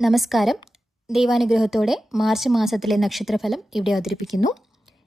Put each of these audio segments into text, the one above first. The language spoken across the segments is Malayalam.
നമസ്കാരം. ദൈവാനുഗ്രഹത്തോടെ മാർച്ച് മാസത്തിലെ നക്ഷത്രഫലം ഇവിടെ അവതരിപ്പിക്കുന്നു.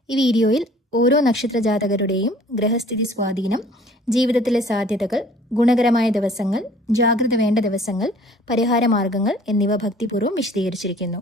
ഈ വീഡിയോയിൽ ഓരോ നക്ഷത്ര ജാതകരുടെയും ഗ്രഹസ്ഥിതി സ്വാധീനം, ജീവിതത്തിലെ സാധ്യതകൾ, ഗുണകരമായ ദിവസങ്ങൾ, ജാഗ്രത വേണ്ട ദിവസങ്ങൾ, പരിഹാരമാർഗങ്ങൾ എന്നിവ ഭക്തിപൂർവ്വം വിശദീകരിച്ചിരിക്കുന്നു.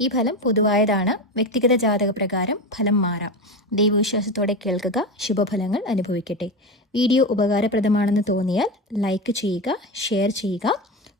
ഈ ഫലം പൊതുവായതാണ്. വ്യക്തിഗത ജാതക പ്രകാരം ഫലം മാറാം. ദൈവവിശ്വാസത്തോടെ കേൾക്കുക, ശുഭഫലങ്ങൾ അനുഭവിക്കട്ടെ. വീഡിയോ ഉപകാരപ്രദമാണെന്ന് തോന്നിയാൽ ലൈക്ക് ചെയ്യുക, ഷെയർ ചെയ്യുക.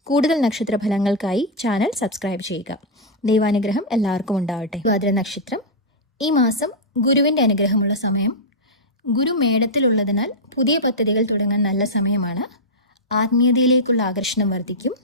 കൂടുതൽ നക്ഷത്രഫലങ്ങൾക്കായി ചാനൽ സബ്സ്ക്രൈബ് ചെയ്യുക. ദൈവാനുഗ്രഹം എല്ലാവർക്കും ഉണ്ടാവട്ടെ. തിരുവാതിര നക്ഷത്രം. ഈ മാസം ഗുരുവിൻ്റെ അനുഗ്രഹമുള്ള സമയം. ഗുരു മേടത്തിലുള്ളതിനാൽ പുതിയ പദ്ധതികൾ തുടങ്ങാൻ നല്ല സമയമാണ്. ആത്മീയതയിലേക്കുള്ള ആകർഷണം വർദ്ധിക്കും.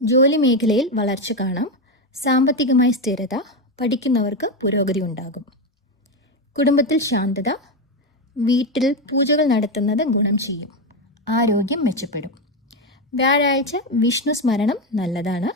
ജോലി മേഖലയിൽ വളർച്ച കാണാം. സാമ്പത്തികമായി സ്ഥിരത. പഠിക്കുന്നവർക്ക് പുരോഗതി ഉണ്ടാകും. കുടുംബത്തിൽ ശാന്തത. വീട്ടിൽ പൂജകൾ നടത്തുന്നത് ഗുണം ചെയ്യും. ആരോഗ്യം മെച്ചപ്പെടും. വ്യാഴാഴ്ച വിഷ്ണു സ്മരണം നല്ലതാണ്.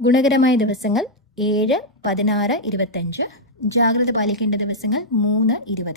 ഗുണകരമായ ദിവസങ്ങൾ 7, 16, 25. ജാഗ്രത പാലിക്കേണ്ട ദിവസങ്ങൾ 3, 20.